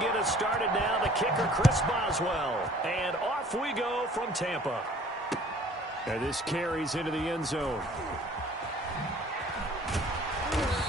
get us started now. The kicker, Chris Boswell. And off we go from Tampa. And this carries into the end zone.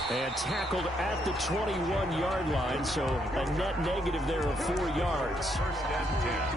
And tackled at the 21-yard line, so a net negative there of 4 yards. First and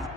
10.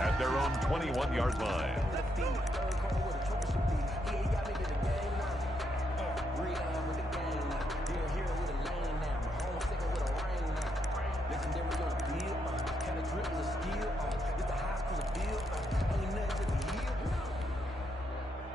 At their own 21-yard line.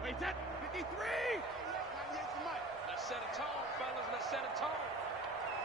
Wait, that 53. Let's set a tone, fellas. Let's set a tone.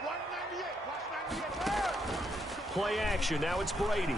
198. Watch 98. Play action. Now it's Brady.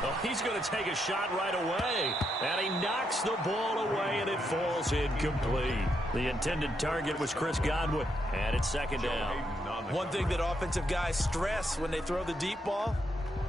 Oh, he's going to take a shot right away. And he knocks the ball away, and it falls incomplete. The intended target was Chris Godwin, and it's second down. One thing that offensive guys stress when they throw the deep ball,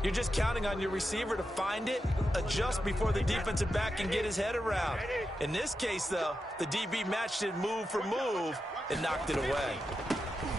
you're just counting on your receiver to find it, adjust before the defensive back can get his head around. In this case, though, the DB matched it move for move and knocked it away.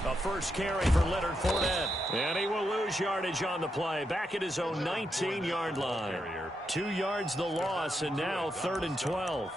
A first carry for Leonard Fournette. And he will lose yardage on the play. Back at his own 19-yard line. 2 yards the loss, and now 3rd and 12.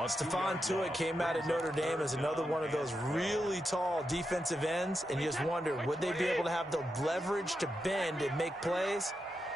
Stephon Tuitt came out of Notre Dame as another one of those really tall defensive ends, and you just wonder, would they be able to have the leverage to bend and make plays?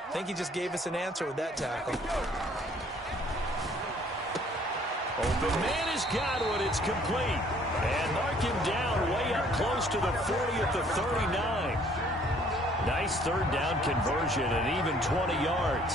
I think he just gave us an answer with that tackle. Open man is Godwin. It's complete. And mark him down way up close to the 40 at the 39. Nice third down conversion and even 20 yards.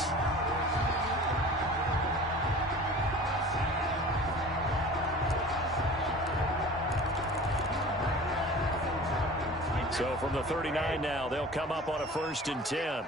So from the 39 now, they'll come up on a 1st and 10.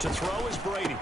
To throw is Brady.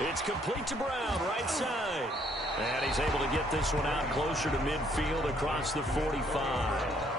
It's complete to Brown, right side. And he's able to get this one out closer to midfield across the 45.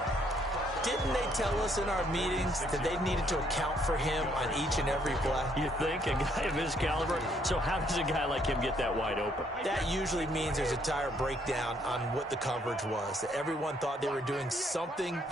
Didn't they tell us in our meetings that they needed to account for him on each and every play? You think? A guy of his caliber? So how does a guy like him get that wide open? That usually means there's a tire breakdown on what the coverage was. That everyone thought they were doing something,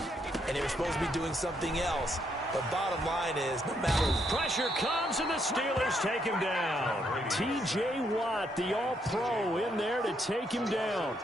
and they were supposed to be doing something else. But bottom line is, no matter... Pressure comes, and the Steelers take him down. T.J. Watt, the all-pro, in there to take him down.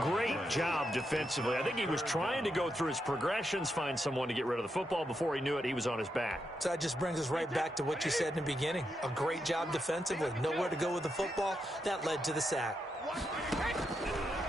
Great job defensively. I think he was trying to go through his progressions, find someone to get rid of the football. Before he knew it, he was on his back. So that just brings us right back to what you said in the beginning. A great job defensively. Nowhere to go with the football. That led to the sack.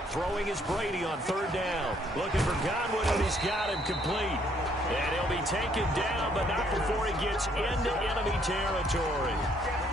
Throwing is Brady on 3rd down. Looking for Godwin, and he's got him complete. And he'll be taken down, but not before he gets into enemy territory.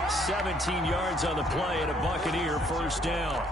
17 yards on the play, and a Buccaneer 1st down.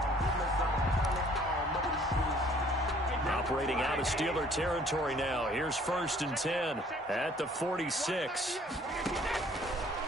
Operating out of Steeler territory now. Here's 1st and 10 at the 46.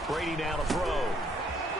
Brady now to throw.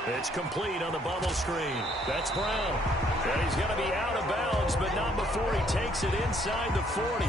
It's complete on the bubble screen. That's Brown. And he's going to be out of bounds, but not before he takes it inside the 40.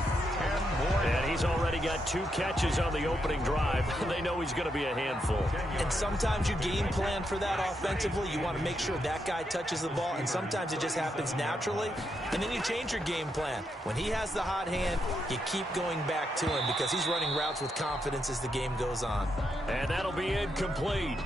And he's already got 2 catches on the opening drive. They know he's going to be a handful. And sometimes you game plan for that offensively. You want to make sure that guy touches the ball, and sometimes it just happens naturally. And then you change your game plan. When he has the hot hand, you keep going back to him because he's running routes with confidence as the game goes on. And that'll be incomplete.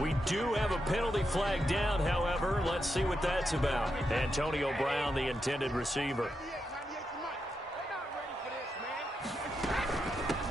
We do have a penalty flag down, however. Let's see what that's about. Antonio Brown, the intended receiver.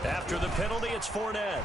After the penalty, it's Fournette.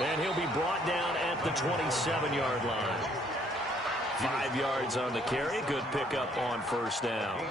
And he'll be brought down at the 27-yard line. 5 yards on the carry. Good pickup on first down.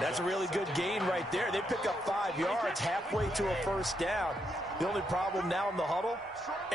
That's a really good gain right there. They pick up 5 yards halfway to a first down. The only problem now in the huddle,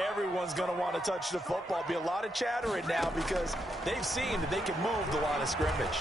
everyone's going to want to touch the football. Be a lot of chattering now because they've seen that they can move the line of scrimmage.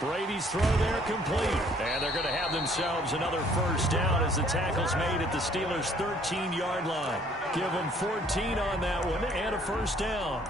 Brady's throw there complete. And they're going to have themselves another first down as the tackle's made at the Steelers' 13-yard line. Give them 14 on that one and a first down.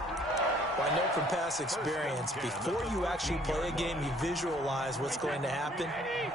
Well, I know from past experience, before you actually play a game, you visualize what's going to happen.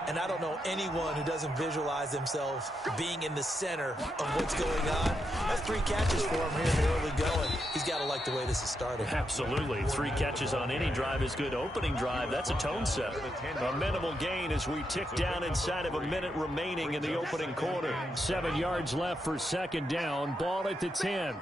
And I don't know anyone who doesn't visualize themselves being in the center of what's going on. That's 3 catches for him here in the early going. He's got to like the way this is started. Absolutely. 3 catches on any drive is good. Opening drive, that's a tone setter. A minimal gain as we tick down inside of a minute remaining in the opening quarter. 7 yards left for second down. Ball at the 10.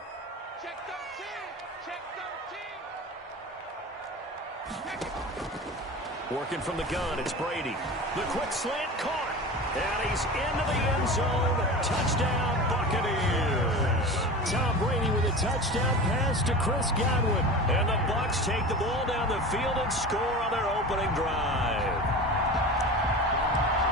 Working from the gun, it's Brady. The quick slant caught. And he's into the end zone. Touchdown, Buccaneers. Tom Brady with a touchdown pass to Chris Godwin. And the Bucs take the ball down the field and score on their opening drive.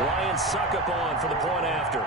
Ryan Suckup on for the point after.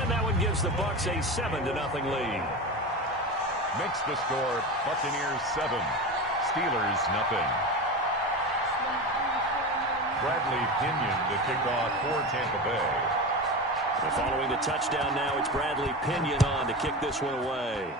And that one gives the Bucs a 7-0 lead. Makes the score Buccaneers 7, Steelers nothing. Bradley Pinion to kick off for Tampa Bay. And following the touchdown now, it's Bradley Pinion on to kick this one away.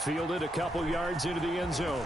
Fielded a couple yards into the end zone.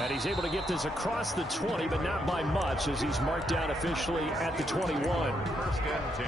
And he's able to get this across the 20, but not by much as he's marked down officially at the 21. First and 10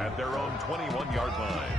at their own 21-yard line.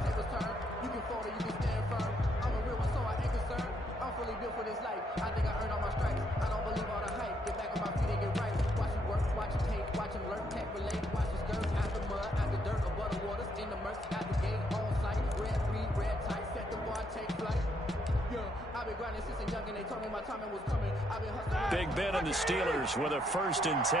Big Ben and the Steelers with a 1st and 10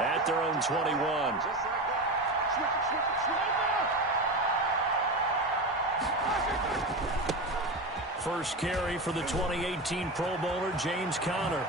at their own 21. First carry for the 2018 Pro Bowler, James Conner.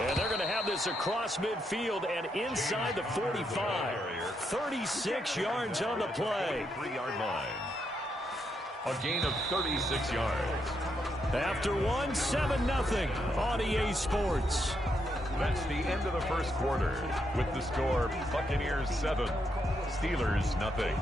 And they're going to have this across midfield and inside the 45. 36 yards on the play. 3-yard line. A gain of 36 yards. After one, 7-0 on EA Sports. That's the end of the first quarter with the score Buccaneers 7, Steelers nothing.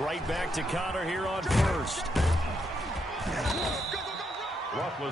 Right back to Conner here on first.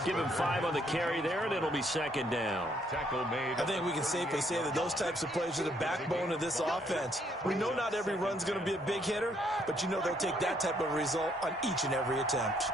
Give him 5 on the carry there, and it'll be second down. Tackle made. I think we can safely say that those types of plays are the backbone of this offense. We know not every run's going to be a big hitter, but you know they'll take that type of result on each and every attempt.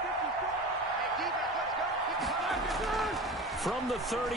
From the 38,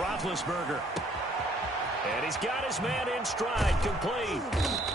Roethlisberger. And he's got his man in stride, complete.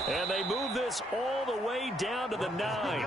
And they move this all the way down to the 9.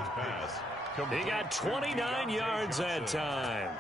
He got 29 yards that time.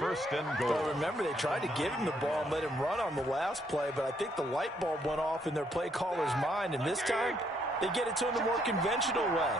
First and goal. Well, remember, they tried to give him the ball and let him run on the last play, but I think the light bulb went off in their play caller's mind, and this time they get it to him the more conventional way,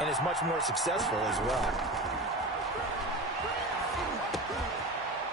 and it's much more successful as well.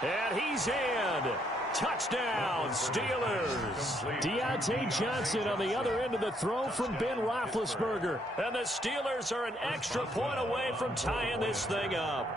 And he's in. Touchdown, Steelers. Deontay Johnson on the other end of the throw from Ben Roethlisberger. And the Steelers are an extra point away from tying this thing up.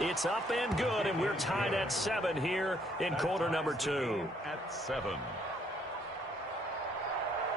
It's up and good, and we're tied at 7 here in quarter number 2. At 7.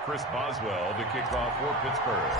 Chris Boswell to kick off for Pittsburgh.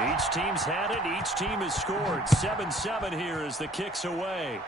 Each team's had it. Each team has scored. 7-7 here as the kick's away.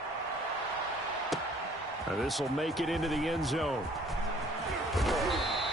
This will make it into the end zone.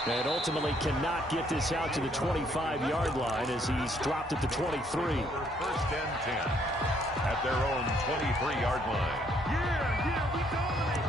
And ultimately cannot get this out to the 25-yard line as he's dropped at the 23. First and 10 at their own 23-yard line. Yeah, we dominate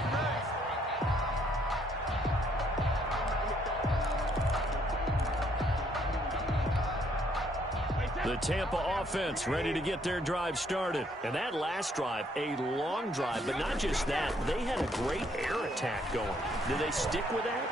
today. The Tampa offense ready to get their drive started. And that last drive, a long drive, but not just that. They had a great air attack going. Did they stick with that?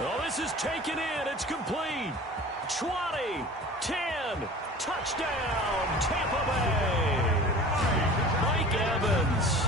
Oh, this is taken in. It's complete. 20, 10, touchdown, Tampa Bay. Mike Evans,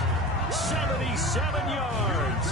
77 yards.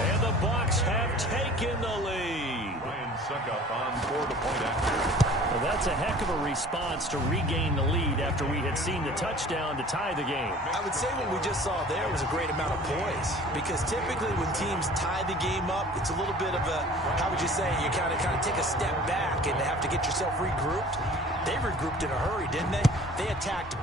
And the Bucs have taken the lead. Ryan Suckup on 4-point action. Well, that's a heck of a response to regain the lead after we had seen the touchdown to tie the game. I would say what we just saw there was a great amount of poise, because typically when teams tie the game up, it's a little bit of a, how would you say, you kind of take a step back and have to get yourself regrouped. They regrouped in a hurry, didn't they? They attacked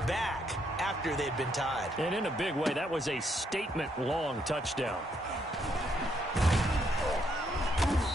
back after they'd been tied. And in a big way, that was a statement-long touchdown.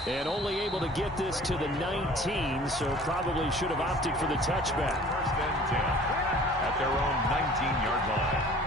And only able to get this to the 19, so probably should have opted for the touchback. First and 10 at their own 19-yard line.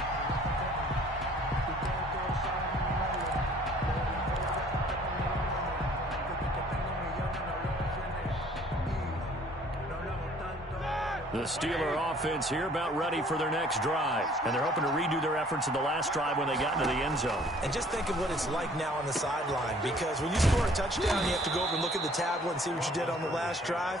The Steeler offense here about ready for their next drive. And they're hoping to redo their efforts in the last drive when they got into the end zone. And just think of what it's like now on the sideline, because when you score a touchdown, you have to go over and look at the tablet and see what you did on the last drive.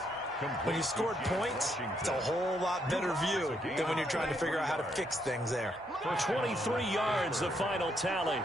When you scored points, it's a whole lot better view than when you're trying to figure out how to fix things there. For 23 yards, the final tally.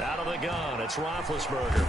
Out of the gun, it's Roethlisberger.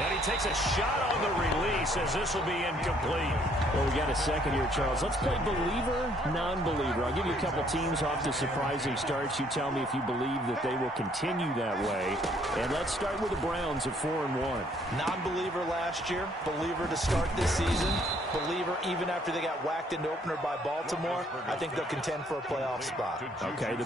And he takes a shot on the release as this will be incomplete. Well, we got a second here, Charles. Let's play believer, non-believer. I'll give you a couple teams off to surprising starts. You tell me if you believe that they will continue that way. And let's start with the Browns at 4-1. Non-believer last year, believer to start this season, believer even after they got whacked in the opener by Baltimore. I think they'll contend for a playoff spot. Okay, the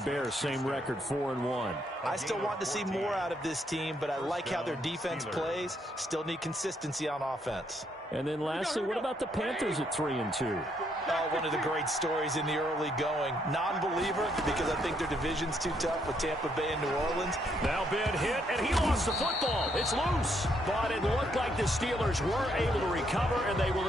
Bears, same record, 4-1. I still want to see more out of this team, but I like how their defense plays. Still need consistency on offense. And then lastly, what about the Panthers at 3-2? Oh, one of the great stories in the early going. Non-believer, because I think their division's too tough with Tampa Bay and New Orleans. Now Ben hit, and he lost the football. It's loose. But it looked like the Steelers were able to recover, and they will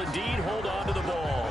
indeed hold on to the ball.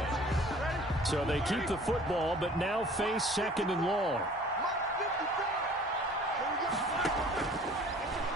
So they keep the football, but now face 2nd and long.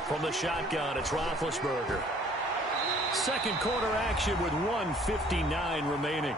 From the shotgun, it's Roethlisberger. Second quarter action with 1:59 remaining.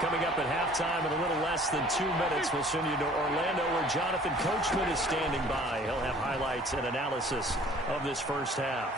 Coming up at halftime in a little less than 2 minutes, we'll send you to Orlando where Jonathan Coachman is standing by. He'll have highlights and analysis of this first half.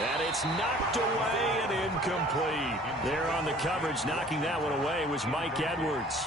And it's knocked away and incomplete. There on the coverage, knocking that one away was Mike Edwards.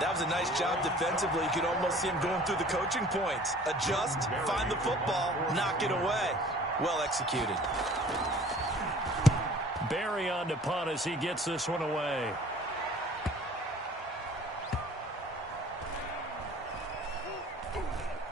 That was a nice job defensively. You could almost see him going through the coaching points. Adjust, find the football, knock it away. Well executed. Barry on the punt as he gets this one away.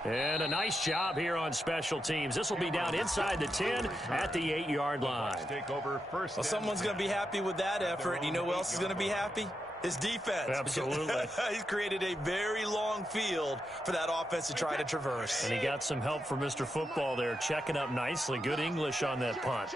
And a nice job here on special teams. This will be down inside the 10 at the 8-yard line. Well, someone's going to be happy with that effort. You know who else is going to be happy? His defense. Absolutely. He's created a very long field for that offense to try to traverse. And he got some help from Mr. Football there, checking up nicely. Good English on that punt.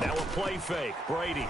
Now a play fake. Brady.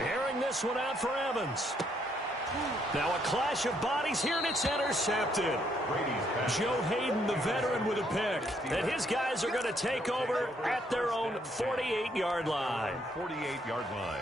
Airing this one out for Evans. Now a clash of bodies here, and it's intercepted. Joe Hayden, the veteran, with a pick. And his guys are going to take over at their own 48-yard line. 48-yard line.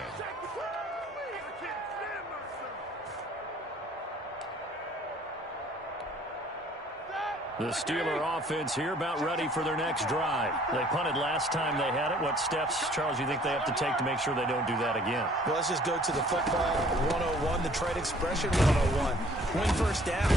The Steeler offense here about ready for their next drive. They punted last time they had it. What steps, Charles, you think they have to take to make sure they don't do that again? Well, let's just go to the football 101, the trade expression 101. Win first down.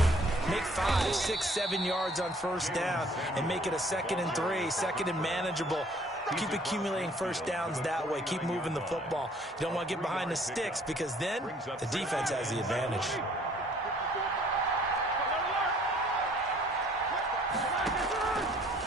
Make 5, 6, 7 yards on first down and make it a 2nd and 3, 2nd and manageable. Keep accumulating first downs that way. Keep moving the football. You don't want to get behind the sticks because then the defense has the advantage.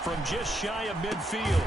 From just shy of midfield,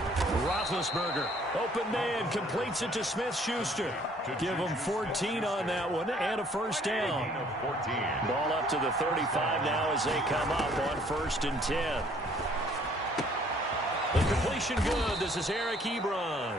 Roethlisberger, open man, completes it to Smith-Schuster. Give him 14 on that one and a first down. Ball up to the 35 now as they come up on 1st and 10. The completion good. This is Eric Ebron.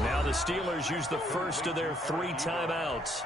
Now the Steelers use the first of their 3 timeouts.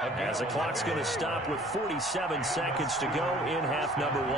As the clock's going to stop with 47 seconds to go in half number 1.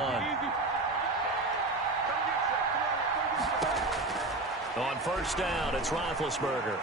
On 1st down, it's Roethlisberger.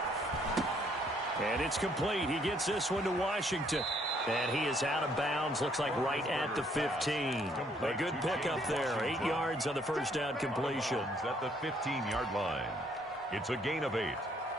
And it's complete. He gets this one to Washington. And he is out of bounds. Looks like right at the 15. A good pickup there. 8 yards on the 1st down completion. At the 15-yard line. It's a gain of 8.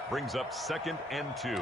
Brings up 2nd and 2.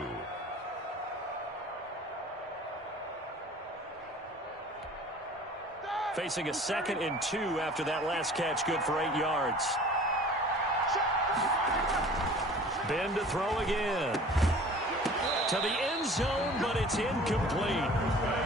Facing a 2nd and 2 after that last catch. Good for 8 yards. Ben to throw again. To the end zone, but it's incomplete.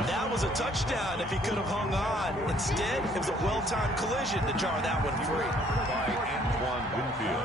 That was a touchdown if he could have hung on. Instead, it was a well-timed collision to jar that one free. By Antoine Winfield.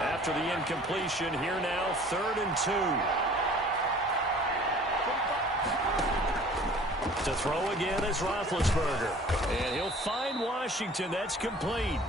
After the incompletion, here now, 3rd and 2. To throw again is Roethlisberger. And he'll find Washington. That's complete.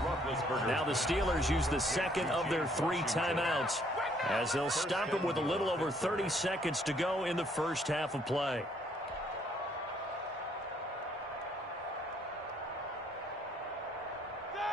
Now the Steelers use the 2nd of their 3 timeouts as they'll stop it with a little over 30 seconds to go in the first half of play.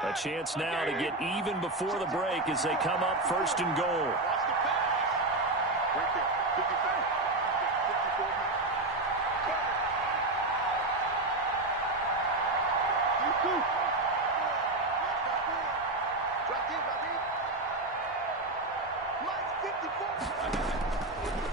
A chance now to get even before the break as they come up 1st and goal.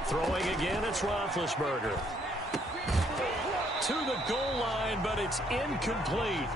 Throwing again, it's Roethlisberger. To the goal line, but it's incomplete.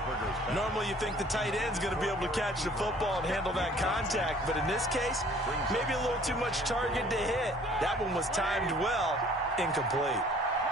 Normally you think the tight end's going to be able to catch the football and handle that contact, but in this case, maybe a little too much target to hit. That one was timed well, incomplete.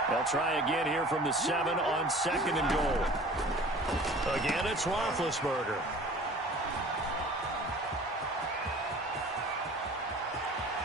They'll try again here from the 7 on 2nd and goal. Again, it's Roethlisberger.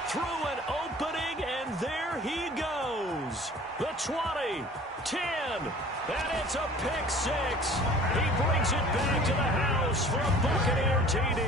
Through an opening, and there he goes. The 20. 10, and it's a pick 6. He brings it back to the house for a Buccaneer TD.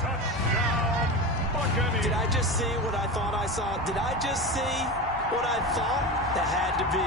Touchdown, Buccaneers. Did I just see what I thought I saw? Did I just see what I thought? That had to be.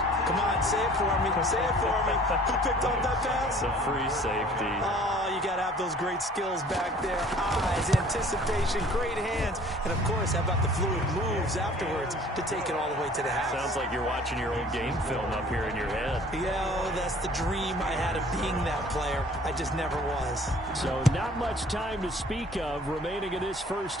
Come on, say it for me. Say it for me. Who picked up that pass? The free safety. Oh, you got to have those great skills back there. Eyes, anticipation, great hands. And, of course, how about the fluid moves afterwards to take it all the way to the house? Sounds like you're watching your old game film up here in your head. Yeah, that's the dream I had of being that player. I just never was. So not much time to speak of remaining in this first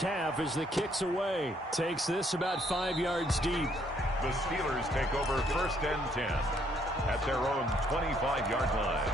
half as the kick's away. Takes this about 5 yards deep. The Steelers take over 1st and 10 at their own 25-yard line.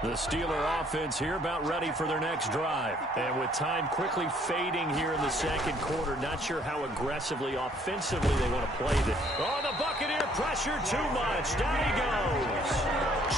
The Steeler offense here about ready for their next drive. And with time quickly fading here in the 2nd quarter, not sure how aggressively, offensively they want to play this. Oh, the Buccaneer pressure too much. Down he goes.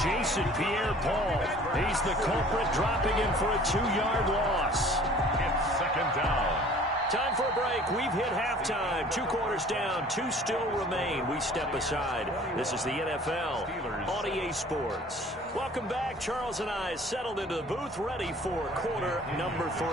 Jason Pierre-Paul. He's the culprit, dropping him for a 2-yard loss. It's 2nd down. Time for a break. We've hit halftime. 2 quarters down. 2 still remain. We step aside. This is the NFL on EA Sports. Welcome back. Charles and I settled into the booth, ready for quarter number 3.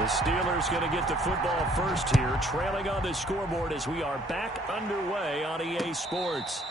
The Steelers going to get the football first here, trailing on the scoreboard as we are back underway on EA Sports.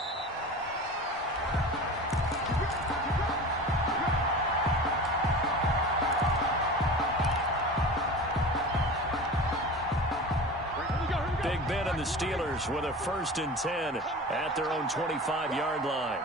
Big Ben and the Steelers with a 1st and 10 at their own 25-yard line.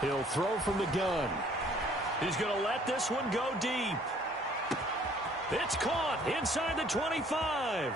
He'll throw from the gun. He's going to let this one go deep. It's caught inside the 25.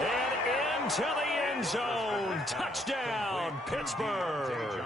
And into the end zone. Touchdown, Pittsburgh.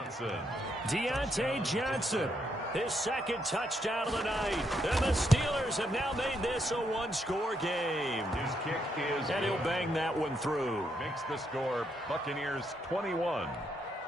Deontay Johnson, his second touchdown of the night. And the Steelers have now made this a one-score game. His kick is and he'll bang that one through. Makes the score Buccaneers 21,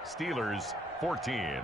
Steelers 14.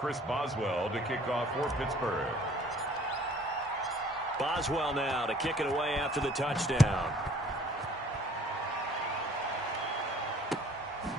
Chris Boswell to kick off for Pittsburgh. Boswell now to kick it away after the touchdown.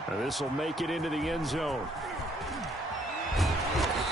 And this will make it into the end zone.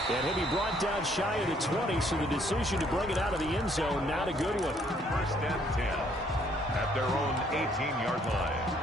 And he'll be brought down shy of the 20, so the decision to bring it out of the end zone, not a good one. First and 10 at their own 18-yard line.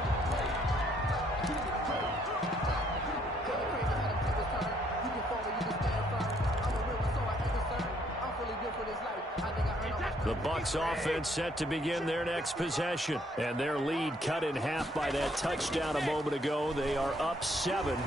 The Bucs offense set to begin their next possession. And their lead cut in half by that touchdown a moment ago. They are up 7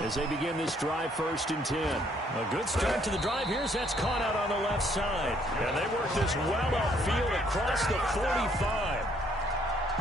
as they begin this drive, first and 10. A good start to the drive. Here's that's caught out on the left side. And they work this well upfield across the 45.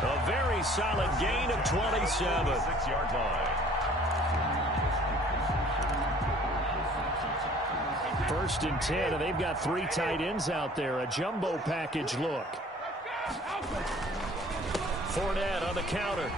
A very solid gain of 27. 6-yard line. First and 10, and they've got 3 tight ends out there. A jumbo package look. Fournette on the counter.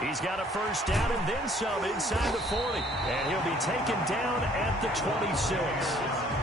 He's got a first down and then some inside the 40. And he'll be taken down at the 26.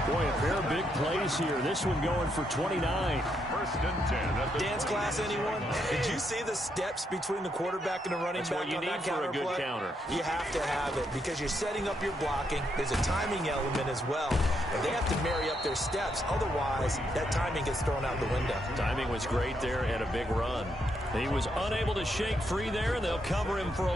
Boy, a pair of big plays here. This one going for 29. First and 10 at the Dance class, anyone? Did you see the steps between the quarterback and the running That's back what you on need that for a good play? counter. You have to have it because you're setting up your blocking. There's a timing element as well. And they have to marry up their steps. Otherwise, that timing gets thrown out the window. Timing was great there and a big run. He was unable to shake free there, and they'll cover him for a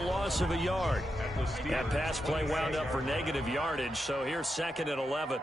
loss of a yard. That pass play wound up for negative yardage, so here's second and 11.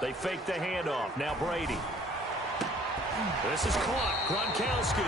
They fake the handoff. Now Brady. This is caught. Gronkowski.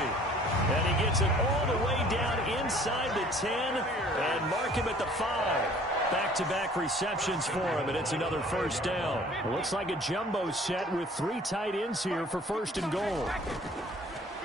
And he gets it all the way down inside the 10 and mark him at the 5. Back-to-back receptions for him, and it's another first down. It looks like a jumbo set with 3 tight ends here for first and goal.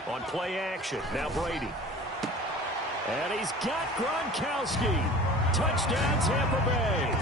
On play action, now Brady. And he's got Gronkowski. Touchdown, Tampa Bay.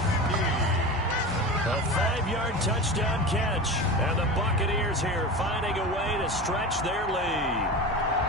A 5-yard touchdown catch. And the Buccaneers here finding a way to stretch their lead.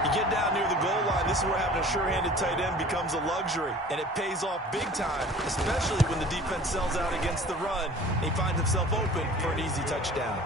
You get down near the goal line, this is where having a sure-handed tight end becomes a luxury, and it pays off big time, especially when the defense sells out against the run, and he finds himself open for an easy touchdown.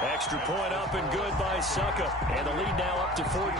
Extra point up and good by Suckup, and the lead now up to 14.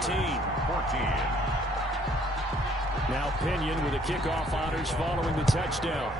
Now Pinion with the kickoff honors following the touchdown.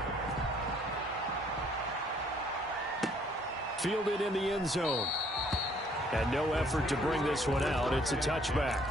Fielded in the end zone. And no effort to bring this one out. It's a touchback.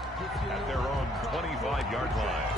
At their own 25-yard line.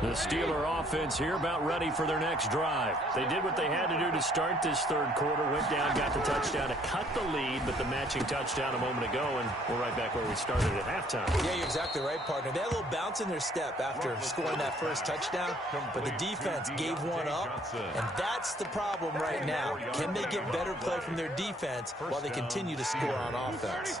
The Steeler offense here about ready for their next drive. They did what they had to do to start this third quarter. Went down, got the touchdown to cut the lead, but the matching touchdown a moment ago, and we're right back where we started at halftime. Yeah, you're exactly right, partner. They had a little bounce in their step after scoring that first touchdown, but the defense gave one up, and that's the problem right now. Can they get better play from their defense while they continue to score on offense?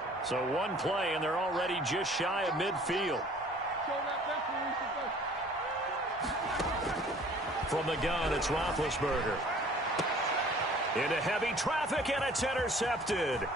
So one play, and they're already just shy of midfield. From the gun, it's Roethlisberger. Into heavy traffic, and it's intercepted.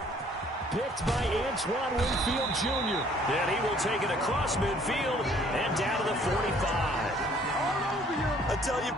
Picked by Antoine Winfield Jr. And he will take it across midfield and down to the 45. I tell you,